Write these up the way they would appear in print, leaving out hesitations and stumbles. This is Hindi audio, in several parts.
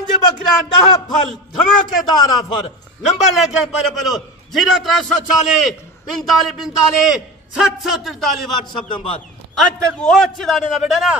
5 बकरियां 10 फल धमाकेदार ऑफर। नंबर लेके पहले 0340 45 45 743 व्हाट्सएप नंबर। आज तक वो चिदाने ना बेटा ना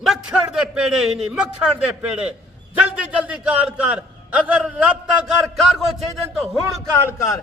मक्खन दे पेड़े ही नहीं, मक्खन दे पेड़े। जल्दी जल्दी कॉल कर, अगर रब्ता कर कार्गो चाहिए तो हुण कॉल कर।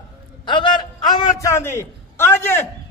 अगर आवन चांदी आज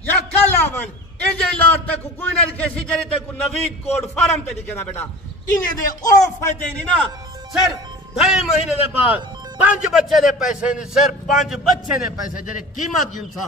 या कल आवन इजे लॉट तक कोई ना किसी जरी तक नवीद कोड फार्म ते लिखे ना बेटा। इन्हें दे ओ फायदे नहीं ना, सिर्फ 2 महीने के बाद 5 बच्चे दे पैसे नहीं, सिर्फ 5 बच्चे दे पैसे जरे कीमत गिनसा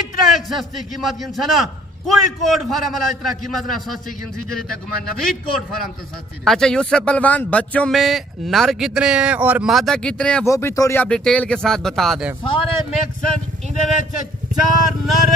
इतना एक सस्ती कीमत गिनसा ना कोई कोड फार्म वाला इतना कीमत ना सस्ती गिनसी जरी तक मैं नवीद कोड फार्म तो सस्ती। अच्छा यूसुफ पहलवान, बच्चों में नर कितने हैं और मादा कितने हैं वो भी थोड़ी आप डिटेल के साथ बता दें। सारे मिक्सन इनदे विच 4 नर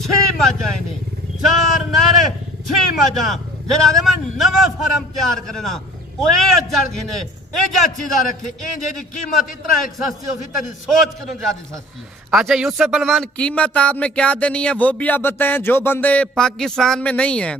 6 मादा ने, 4 नर 6 मादा। जरा मैं नवा फार्म तैयार करना ओ अजड़ घिने ए जाचीदा रखे ए जेदी कीमत इतना एक सस्ती होसी तदी सोच कर ज्यादा सस्ती है। अच्छा यूसुफ पहलवान, कीमत आपने क्या देनी है वो भी आप बताएं, जो बंदे पाकिस्तान में नहीं हैं,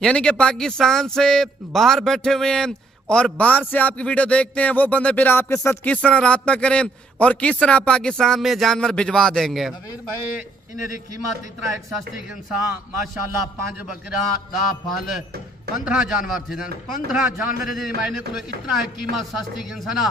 यानी कि पाकिस्तान से बाहर बैठे हुए हैं और बाहर से आपकी वीडियो देखते हैं, वो बंदे फिर आपके साथ किस तरह राब्ता करें और किस तरह पाकिस्तान में जानवर भिजवा देंगे। नवीर भाई इन्हें दी कीमत इतना एक सस्ती इंसान माशाल्लाह 5 बकरियां 10 फल 15 जानवर थे। 15 जानवर मैंने को इतना है कीमत सस्ती गिनसा ना,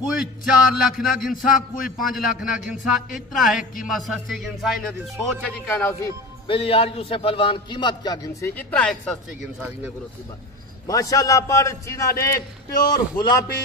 कोई 4 लाख ना गिनसा, कोई 5 लाख ना गिनसा, इतना है कीमत सस्ती गिनसा। इन्हें दी सोच है जी कहना उसी पहले यार यूसुफ पहलवान कीमत क्या गिनसी, इतना एक सस्ती गिनसा इन्हें को कीमत माशाल्लाह। पर चीना देख प्योर गुलाबी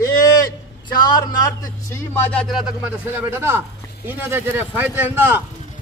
ए 4 नर 6 मादा जरा तक मैं दसेगा बेटा ना। इन्हें दे जरे फायदे हैं ना,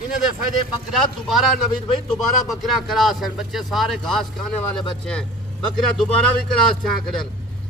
इन्हें दे फायदे बकरा दोबारा नवीद भाई दोबारा बकरा करास है, बच्चे सारे घास खाने वाले बच्चे हैं, बकरा दोबारा भी करास छा करें।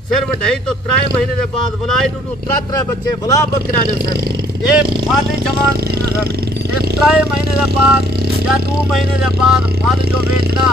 सिर्फ 2.5 तो 3 महीने के बाद बुलाई टू 3 बच्चे बुला बकरा ने सर ये फाली जवान थी सर। ये 3 महीने के बाद या 2 महीने के बाद फल जो बेचना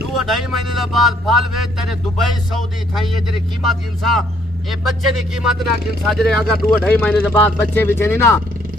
2-2.5 महीने के बाद फल बेच तेरे दुबई सऊदी था ये जरी कीमत गिनसा ये बच्चे की कीमत ना गिनसा जरे। अगर 2-2.5 महीने के बाद बच्चे भी थे ना,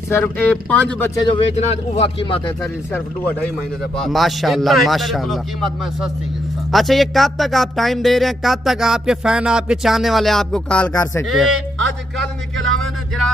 सिर्फ 5 बच्चे जो बेचना वो कीमत है सर सिर्फ 2-2.5 महीने के बाद। माशाल्लाह माशाल्लाह कीमत में सस्ती गिनसा। अच्छा ये कब तक आप टाइम दे रहे हैं, कब तक आपके फैन आपके चाहने वाले आपको कॉल कर सकते हैं? आज कल निकल आवे ना जरा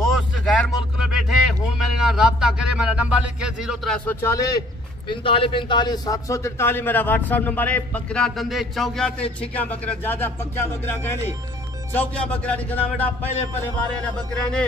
दोस्त गैर मुल्क में बैठे हूं मेरे नाल राब्ता करे, मेरा नंबर लिखे 0340 45 45 743 मेरा व्हाट्सएप नंबर है। बकरा दंदे चौकिया ते छिकिया बकरा ज्यादा पक्का बकरा कहनी चौकिया बकरा निकलना बेटा पहले पहले वारे ना बकरा ने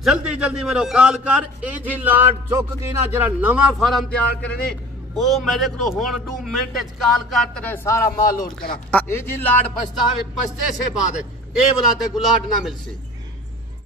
जल्दी जल्दी मेरे कॉल कर ए जी लाड चुक गई ना जरा नवा फार्म तैयार करने ओ मेरे को हुन 2 मिनट कॉल कर तेरे सारा माल लोड करा। ए जी लाड पछते से बाद ए बुलाते गुलाट ना मिलसी।